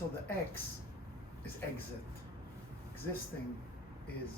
So the X is exit. Existing is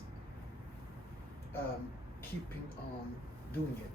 keeping on doing it.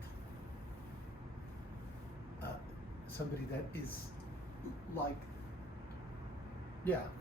Somebody that is like,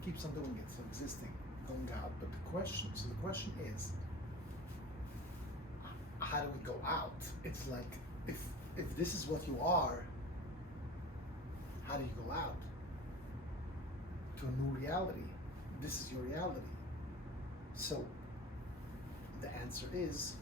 keeps on doing it. So existing, going out. But the question is, how do we go out? It's like, if this is what you are, how do you go out to a new reality? This is your reality. So the answer is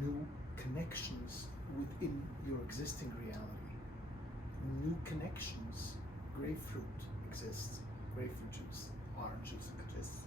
new connections within your existing reality. New connections. Grapefruit exists. Grapefruit juice, orange juice exists.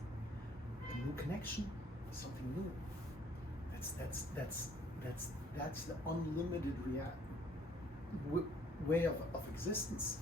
A new connection is something new. That's the unlimited way of existence,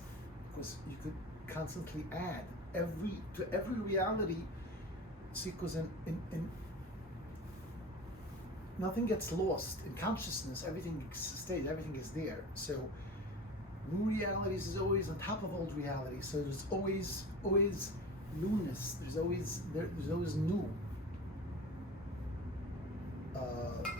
because you could constantly add to every reality. See, because in nothing gets lost in consciousness. Everything stays. Everything is there. So new realities is always on top of old reality. So there's always newness. There's always new.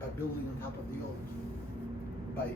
By building on top of the old, by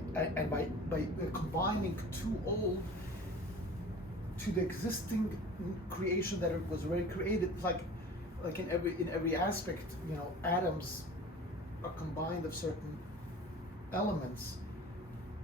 combining two old to the existing creation that was already created. It's like in every aspect, atoms are combined of certain elements.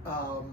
Of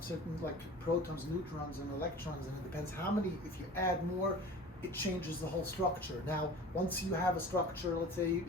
certain, like protons, neutrons, and electrons, and it depends how many. If you add more, it changes the whole structure. Now, once you have a structure, let's say,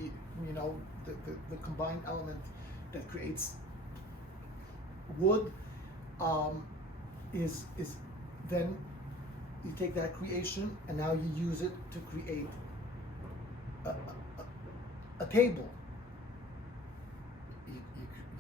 the combined element that creates wood, is then you take that creation and now you use it to create a table. You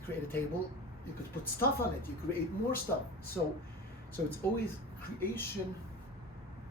create a table. You could put stuff on it. You create more stuff. So it's always creation.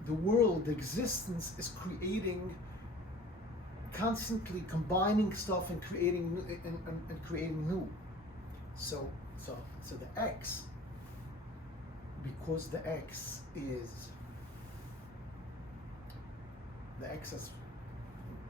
The world, the existence is creating, constantly combining stuff and creating and creating new. So the X, because the X as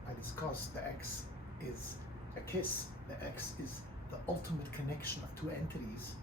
I discussed, the X is a kiss. The X is the ultimate connection of two entities,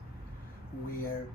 where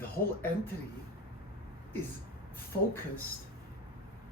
the whole entity is focused,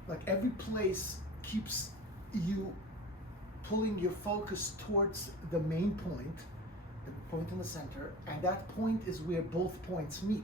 like every place keeps you pulling your focus towards the main point, the point in the center, and that point is where both points meet.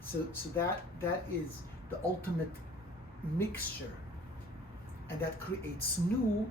So that is the ultimate mixture, and that creates new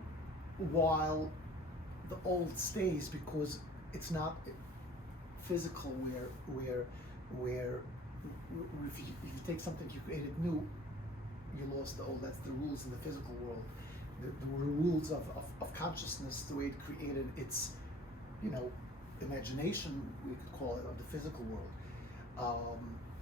while the old stays, because it's not physical where if you take something you created new, you lost the old. That's the rules in the physical world. The rules of consciousness, the way it created its, imagination, we could call it, of the physical world.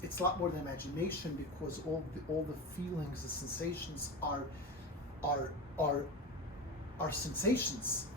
It's a lot more than imagination, because all the feelings, the sensations are sensations,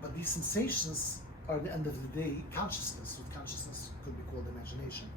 but these sensations are, at the end of the day, consciousness. With consciousness could be called imagination.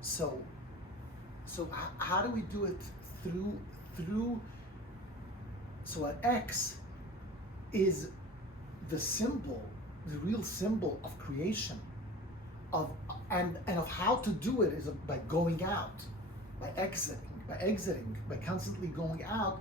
So how do we do it? Through so an X is the symbol, the real symbol of creation, and of how to do it is by going out, by exiting, by constantly going out,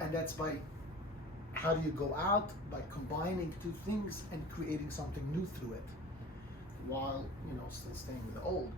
and that's by, how do you go out? By combining two things and creating something new through it, while still staying with the old,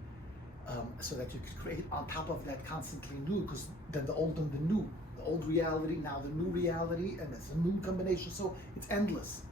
so that you could create on top of that constantly new, because then the old and the new, the old reality, now the new reality, and it's a new combination, so it's endless.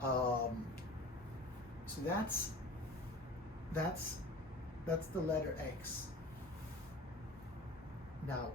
So that's the letter X. Now,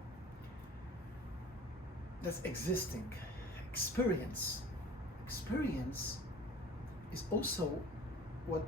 that's existing. Experience is also what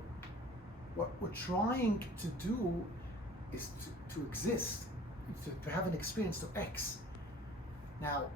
we're trying to do, is to exist, to have an experience, to X. Now,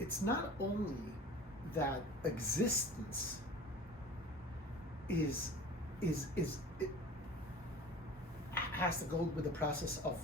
it's not only that existence is has to go with the process of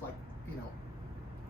like,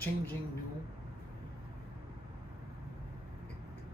changing new.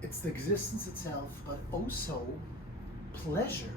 It's the existence itself, but also pleasure.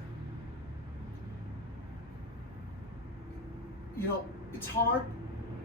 It's hard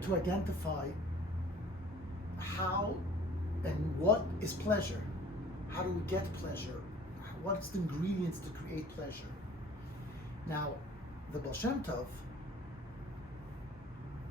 to identify how and what is pleasure. How do we get pleasure? What's the ingredients to create pleasure? Now, the Baal Shem Tov,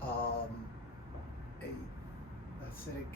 a Hasidic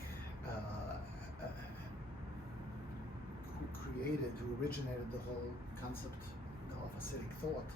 who originated the whole concept of Hasidic thought,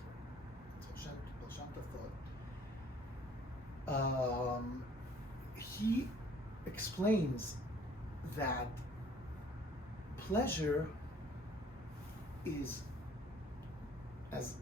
so Baal Shem Tov thought, he explains that pleasure is, as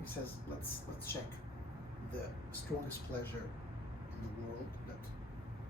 he says, let's check the strongest pleasure in the world that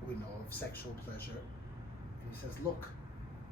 we know of, sexual pleasure. And he says, look,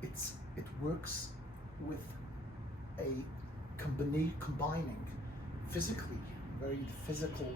it works with a combining physically, very physical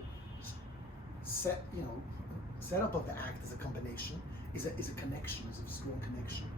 setup of the act as a combination, is a connection, is a strong connection.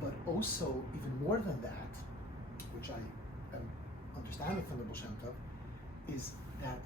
But also, even more than that, which I am understanding from the Baal Shem Tov, is that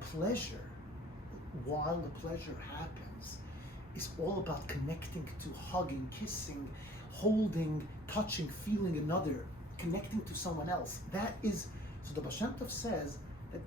pleasure, while the pleasure happens, is all about connecting to hugging, kissing, holding, touching, feeling another, connecting to someone else. That is, so the Baal Shem Tov says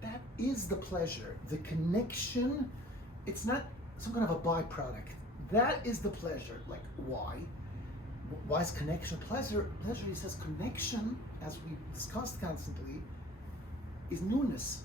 that is the pleasure, the connection. It's not some kind of a byproduct. That is the pleasure. Like, why? Why is connection pleasure? Pleasure, he says, connection, as we discussed constantly, is newness.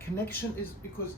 Connection is because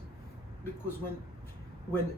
when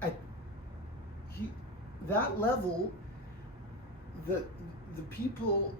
at that level, the people,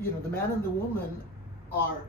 the man and the woman are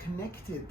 connected.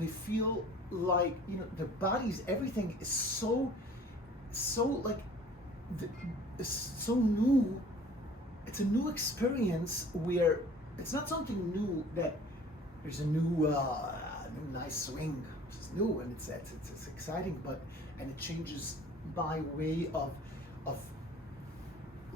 They feel like, their bodies, everything is so like, it's so new. It's a new experience where it's not something new that there's a new nice swing. It's new and it's exciting, and it changes by way of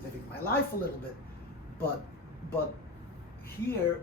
living my life a little bit, but here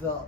the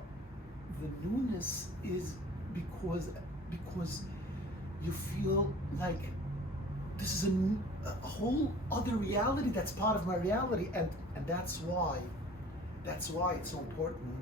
newness is because you feel like this is a whole other reality that's part of my reality, and that's why it's so important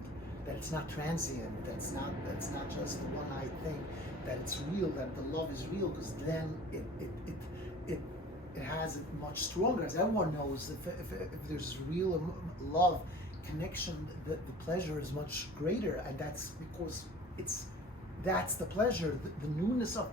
that it's not transient, that's not just the one night thing, that it's real, that the love is real, because then it has it much stronger. As everyone knows, if there's real love, connection, the pleasure is much greater, and that's because that's the pleasure, the newness of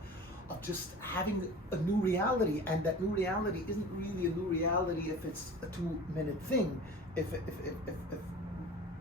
just having a new reality, and that new reality isn't really a new reality if it's a 2-minute thing. If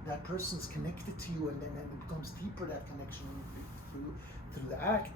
that person's connected to you, and then it becomes deeper, that connection through the act,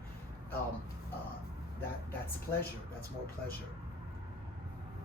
that's pleasure. That's more pleasure.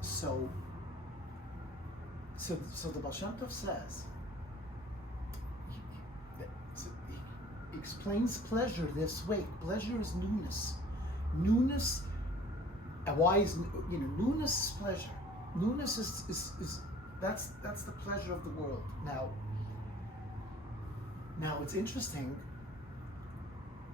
So the Baal Shem Tov says, he explains pleasure this way. Pleasure is newness. Newness, and why is newness is pleasure? Newness is that's the pleasure of the world. Now it's interesting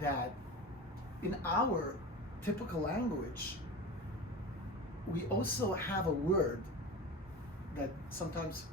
that in our typical language, we also have a word that sometimes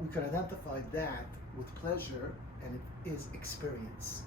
we could identify that with pleasure, and it is experience.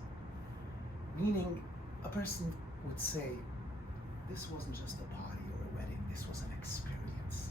Meaning, a person would say, this wasn't just a party or a wedding, this was an experience.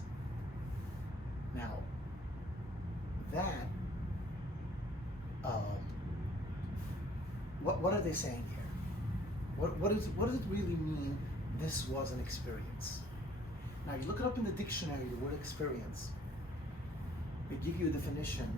Now, that, what are they saying here? What does it really mean, this was an experience? Now, you look it up in the dictionary, the word experience. They give you a definition,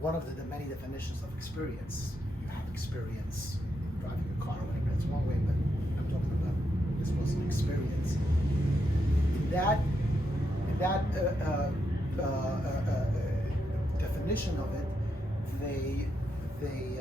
one of the many definitions of experience. You have experience in driving a car, whatever, that's one way, but I'm talking about this was an experience. In that definition of it, they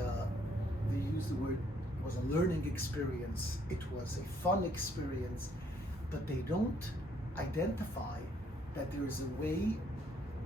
use the word, it was a learning experience, it was a fun experience, but they don't identify that there is a way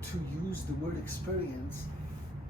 to use the word experience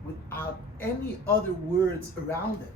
without any other words around it.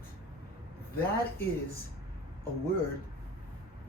That is a word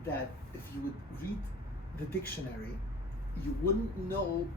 that if you would read the dictionary, you wouldn't know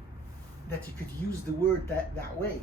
that you could use the word that way.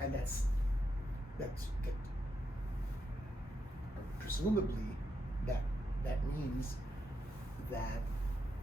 And that presumably that means that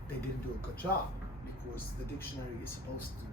they didn't do a good job, because the dictionary is supposed to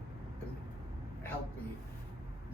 help me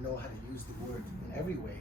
know how to use the word in every way.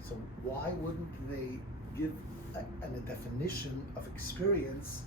So why wouldn't they give a definition of experience,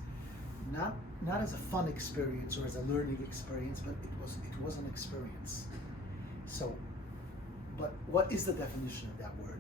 not as a fun experience or as a learning experience, but it was an experience. So, but what is the definition of that word,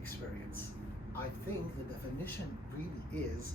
experience? I think the definition really is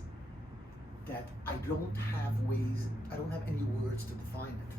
that I don't have any words to define it.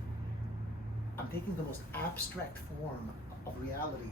I'm taking the most abstract form of reality,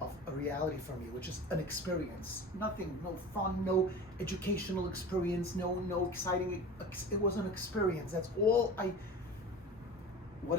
of a reality for me, which is an experience. Nothing, no fun, no educational experience, no exciting. It was an experience. That's all I. What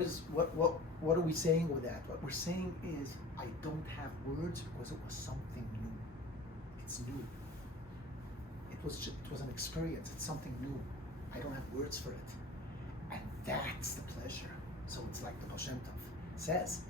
are we saying with that? What we're saying is I don't have words because it was something new. It's new. It was an experience. It's something new. I don't have words for it, and that's the pleasure. So it's like the Baal Shem Tov says,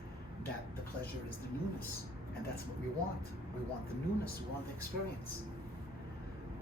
that the pleasure is the newness, and that's what we want. We want the newness, we want the experience.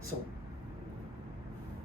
So,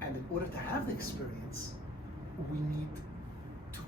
and in order to have the experience, we need to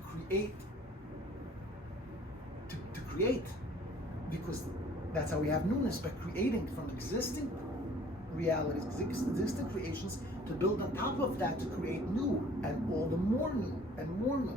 create, because that's how we have newness, by creating from existing realities, existing creations, to build on top of that to create new, and all the more new, and more new.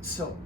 So,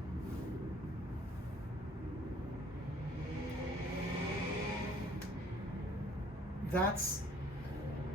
that's,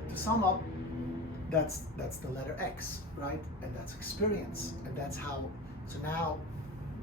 to sum up, that's the letter X, right? And that's experience, and that's how. So now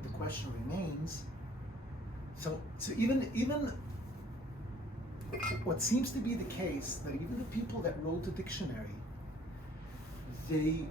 the question remains. So even what seems to be the case, that even the people that wrote the dictionary, they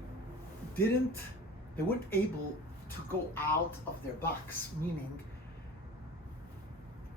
weren't able to go out of their box, meaning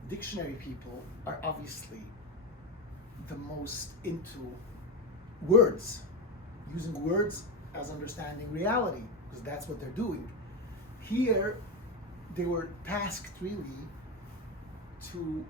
dictionary people are obviously the most into words, using words as understanding reality, because that's what they're doing. Here, they were tasked really to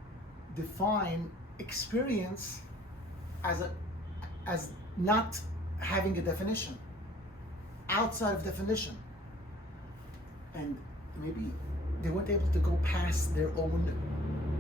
define experience as not having a definition, outside of definition. And maybe they weren't able to go past their own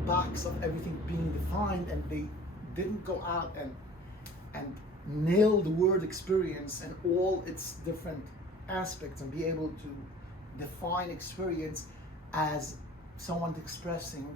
box of everything being defined, and they didn't go out and nail the word experience and all its different aspects, and be able to define experience as someone expressing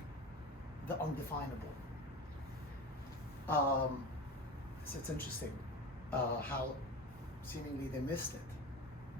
the undefinable. So it's interesting how seemingly they missed it,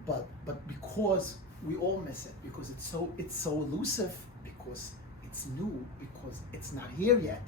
but because we all miss it, because it's so elusive, because it's new, because it's not here yet.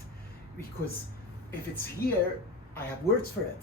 Because if it's here, I have words for it.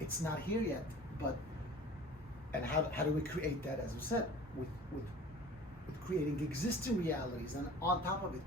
It's not here yet, and how do we create that? As we said, with creating existing realities, and on top of it,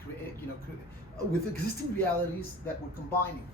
with existing realities that we're combining.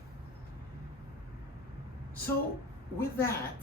So with that,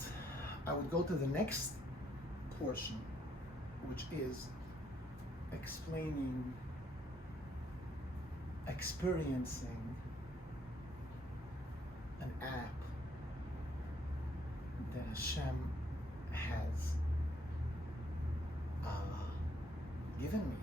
I would go to the next portion, which is experiencing an app that Hashem has given me,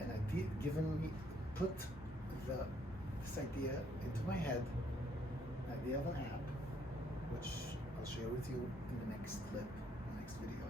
an idea, put this idea into my head, an idea of an app, which I'll share with you in the next clip, the next video,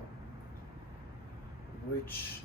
which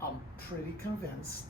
I'm pretty convinced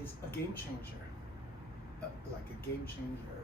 is a game changer, like a game changer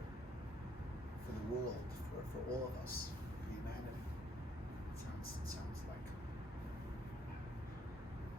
for the world, for all of us, for humanity. It sounds like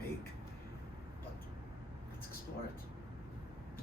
big,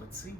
Let's see.